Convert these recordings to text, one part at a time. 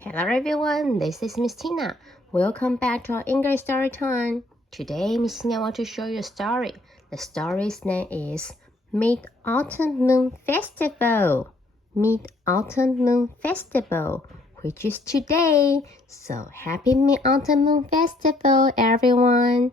Hello everyone, this is Ms.Tina. Welcome back to our English story time. Today, Ms.Tina wants to show you a story. The story's name is Mid-Autumn Moon Festival. Mid-Autumn Moon Festival, which is today. So happy Mid-Autumn Moon Festival, everyone.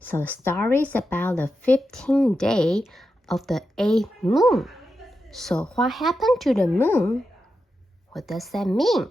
So the story is about the 15th day of the 8th moon. So what happened to the moon? What does that mean?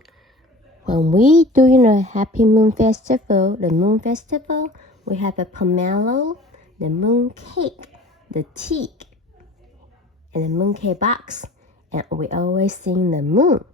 When we doing a Happy Moon Festival, the Moon Festival, we have a pomelo, the moon cake, the tea, and the moon cake box. And we always sing the moon.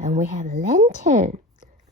And we have a lantern.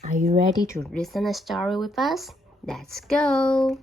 Are you ready to listen to the story with us? Let's go.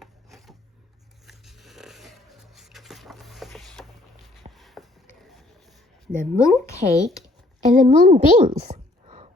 The moon cake and the moonbeams.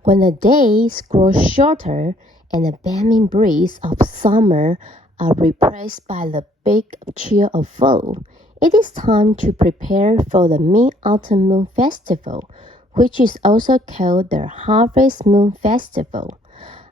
When the days grow shorter and the balmy breeze of summer are replaced by the big chill of fall, it is time to prepare for the Mid-Autumn Moon Festival, which is also called the Harvest Moon Festival.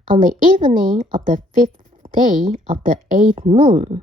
On the evening of the 5th day of the 8th moon,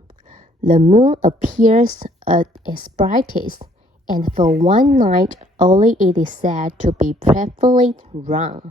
the moon appears at its brightest, and for one night only it is said to be perfectly round.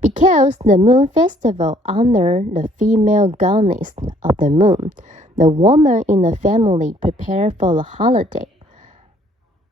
Because the Moon Festival honors the female goddess of the moon, the women in the family prepare for the holiday.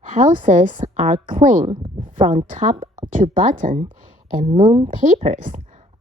Houses are cleaned from top to bottom, and moon papers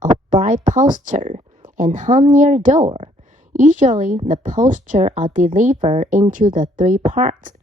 of bright posters and hung near the door. Usually, the posters are delivered into the three parts.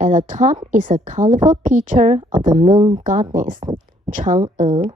At the top is a colorful picture of the moon goddess, Chang'e.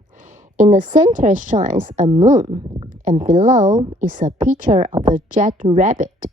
In the center shines a moon, and below is a picture of a jackrabbit,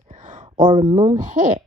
or moon hare,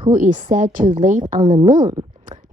who is said to live on the moon.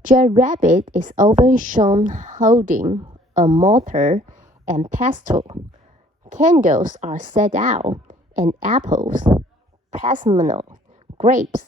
Jackrabbit is often shown holding a mortar and pestle. Candles are set out, and apples, persimmon, grapes,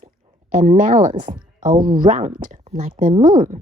and melons, all round like the moon,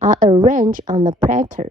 are arranged on the platter.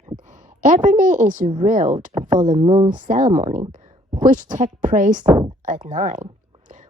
Everything is reeled for the moon ceremony, which takes place at night.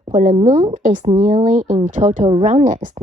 When the moon is nearly in total roundness,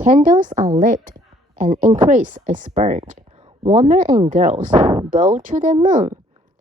candles are lit and incense is burned. Women and girls bow to the moon,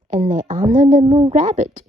and they honor the moon rabbit.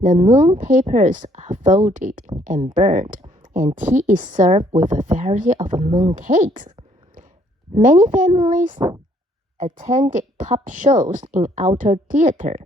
The moon papers are folded and burned, and tea is served with a variety of moon cakes. Many families attended pop shows in outdoor theater.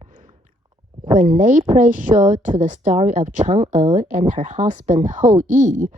When they play show to the story of Chang'e and her husband Hou Yi,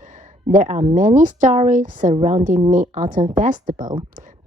there are many stories surrounding Mid-Autumn Festival,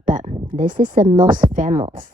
but this is the most famous.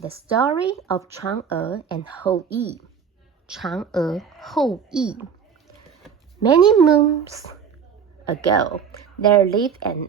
The story of Chang'e and Hou Yi. Chang'e, Hou Yi. Many moons ago, there lived an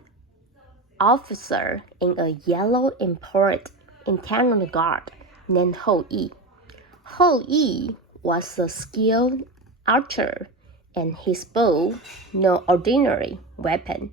officer in a yellow imported internal guard named Hou Yi. Hou Yi was a skilled archer, and his bow, no ordinary weapon,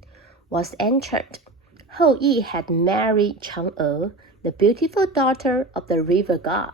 was ancient. Hou Yi had married Chang'e, the beautiful daughter of the river god.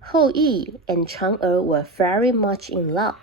Hou Yi and Chang'e were very much in love.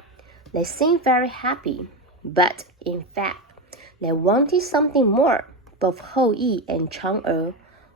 They seemed very happy, but in fact, they wanted something more. Both Hou Yi and Chang'e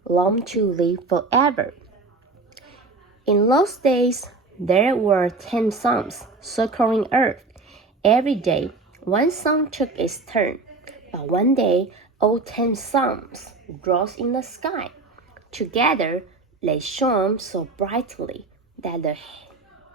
longed to live forever. In those days, there were 10 suns circling Earth. Every day, one sun took its turn, but one day, all 10 suns rose in the sky. Together, they shone so brightly that the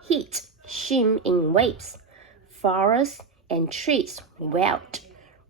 heat shone in waves. Forests and trees wilt,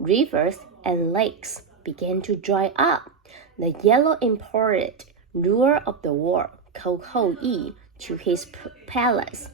rivers and lakes began to dry up. The yellow imported ruler of the world called Hou Yi to his palace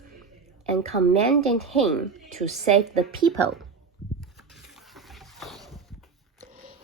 and commanded him to save the people.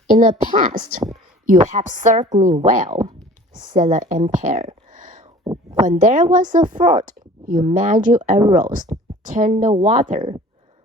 In the past, you have served me well, said the emperor. When there was a flood, you magic arrows turned the water.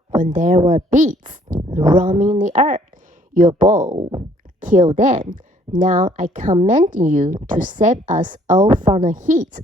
When there were beasts roaming the earth, your bow killed them. Now I command you to save us all from the heat.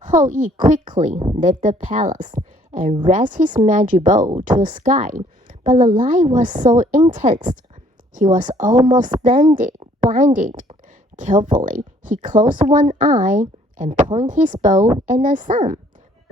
Hou Yi quickly left the palace and raised his magic bow to the sky, but the light was so intense he was almost blinded. Carefully, he closed one eye and pointed his bow at the sun.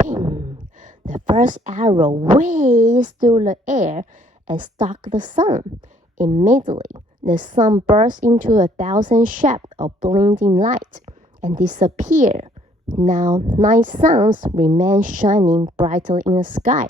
Ping! The first arrow whizzed through the air and struck the sun. Immediately, the sun burst into 1,000 shafts of blinding light and disappeared. Now 9 suns remained shining brightly in the sky.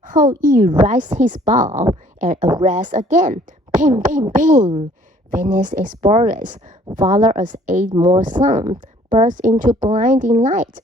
Hou Yi raised his bow and arrested again. Ping, ping, ping! Venus explorers followed as 8 more suns burst into blinding light.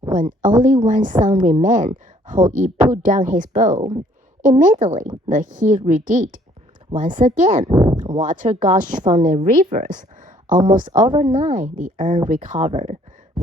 When only 1 sun remained, Hou Yi put down his bow. Immediately, the heat receded. Once again, water gushed from the rivers. Almost overnight, the earth recovered.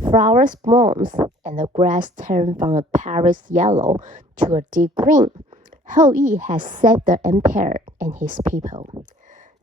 Flowers bloomed, and the grass turned from a Paris yellow to a deep green. Hou Yi had saved the emperor and his people.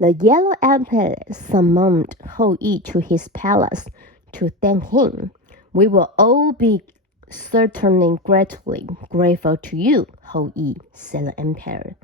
The Yellow Emperor summoned Hou Yi to his palace to thank him. We will all be certainly greatly grateful to you, Hou Yi, said the emperor.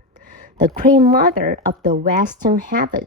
The Queen Mother of the Western Heaven,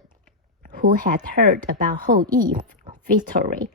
who had heard about Hou Yi's victory,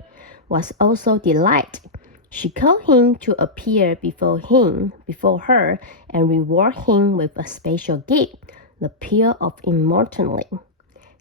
was also delighted. She called him to appear before her, and reward him with a special gift, the Pill of Immortality.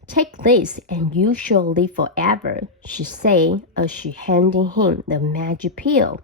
Take this, and you shall live forever, she said as she handed him the magic pill.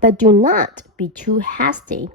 But do not be too hasty.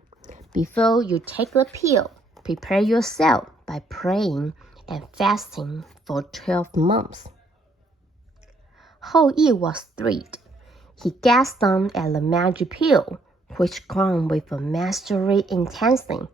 Before you take the pill, prepare yourself by praying and fasting for 12 months. Hou Yi was thrilled. He gazed down at the magic pill, which glowed with a mastery intensity.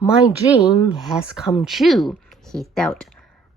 My dream has come true, he thought.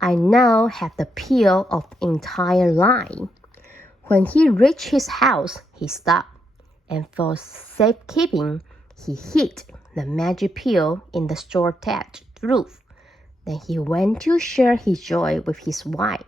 I now have the pill of entire life. When he reached his house, he stopped, and for safekeeping, he hid the magic pill in the straw-thatched roof. Then he went to share his joy with his wife.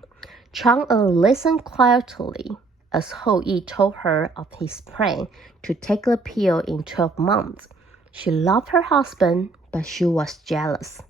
Chang'e listened quietly as Hou Yi told her of his plan to take the pill in 12 months. She loved her husband, but she was jealous.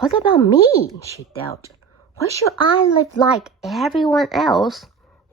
What about me? She thought. Why should I live like everyone else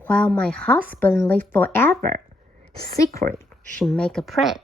while my husband lives forever? Secretly, she made a plan.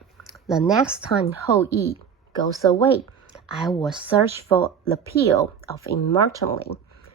The next time Hou Yi goes away, I will search for the pill of immortality.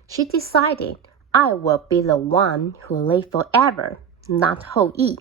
She decided I will be the one who lives forever, not Hou Yi.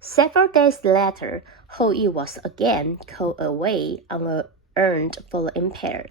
Several days later, Hou Yi was again called away on an errand for the emperor.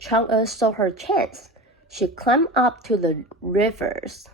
Chang'e saw her chance. She climbed up to the rivers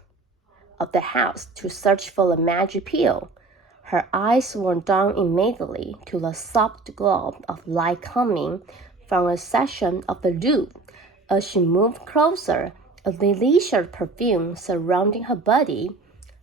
of the house to search for the magic pill. Her eyes were drawn immediately to the soft glow of light coming from a section of the roof. As she moved closer, a delicious perfume surrounding her body.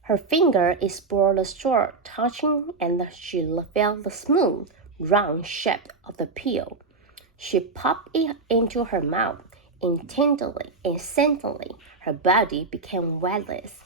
Her finger explored the straw, touching, and she felt the smooth, round shape of the pill. She popped it into her mouth. Instantly, her body became weightless,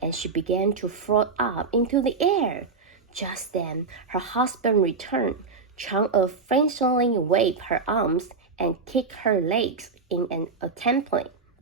and she began to float up into the air. Just then, her husband returned. Chang'e frantically waved her arms and kicked her legs in an attempt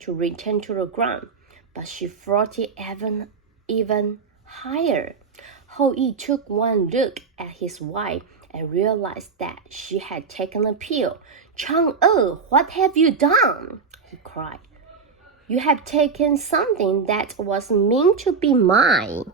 to return to the ground, but she floated even higher. Hou Yi took one look at his wife and realized that she had taken a pill. Chang'e, what have you done? He cried. You have taken something that was meant to be mine.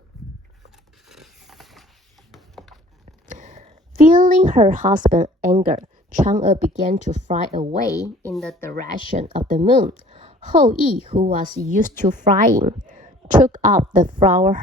Feeling her husband's anger, Chang'e began to fly away in the direction of the moon. Hou Yi, who was used to flying, took up the followed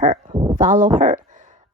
her.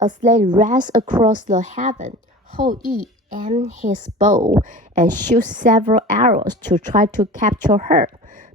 As they raced across the heaven, Hou Yi aimed his bow and shot several arrows to try to capture her.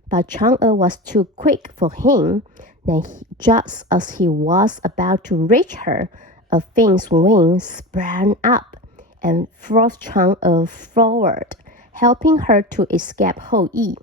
But Chang'e was too quick for him. Then, just as he was about to reach her, a faint wind sprang up and thrust Chang'e forward, helping her to escape Hou Yi.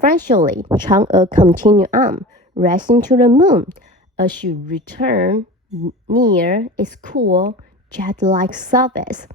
Frantically, Chang'e continued on, racing to the moon. As she returned near its cool, jet-like surface.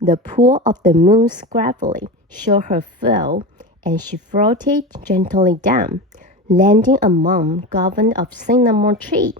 The pool of the moon gravely showed her fell, and she floated gently down, landing among garden of cinnamon tree.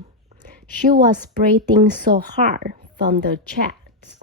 She was breathing so hard from the chest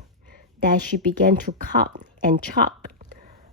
that she began to cough and choke.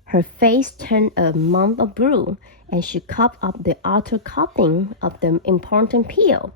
Her face turned a month of blue, and she coughed up the outer coating of the important peel.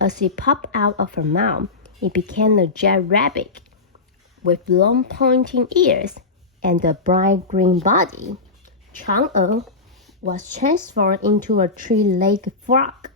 As it popped out of her mouth, it became a jackrabbit with long pointing ears and a bright green body. Chang'e was transformed into a three-legged frog.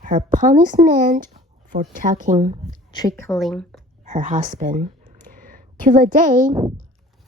Her punishment for trickling her husband. To the day,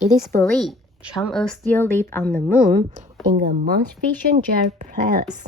it is believed Chang'e still lived on the moon in a month-fishing jar palace.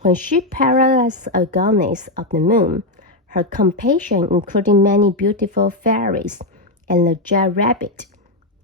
When she paralyzed a goddess of the moon, her companions included many beautiful fairies and the jackrabbit.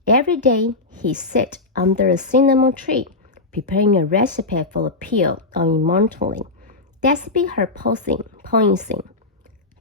Every day, he sat under a cinnamon tree, preparing a recipe for the peel of immortality. Despite her poison,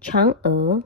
Chang'e,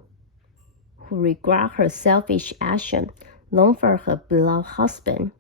who regarded her selfish action, longed for her beloved husband.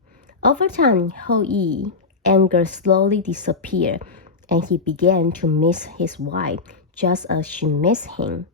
Over time, Hou Yi's anger slowly disappeared, and he began to miss his wife just as she missed him.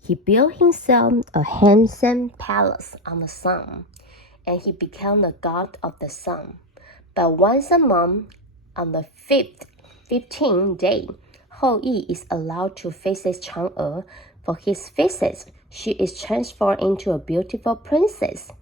He built himself a handsome palace on the sun, and he became the god of the sun. But once a month, on the 15th day, Hou Yi is allowed to visit Chang'e. For his visits, she is transformed into a beautiful princess.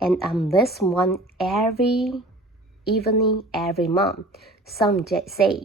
And on this one every evening, every month, some say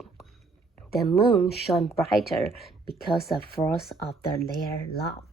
the moon shone brighter because of the force of their love.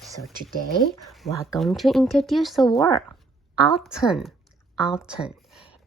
So today, we are going to introduce the word autumn. Autumn,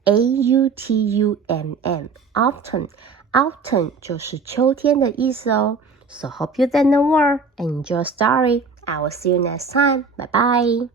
A-U-T-U-M-M, autumn. Autumn 就是秋天的意思哦。So hope you learn the word and enjoy the story. I will see you next time. Bye bye.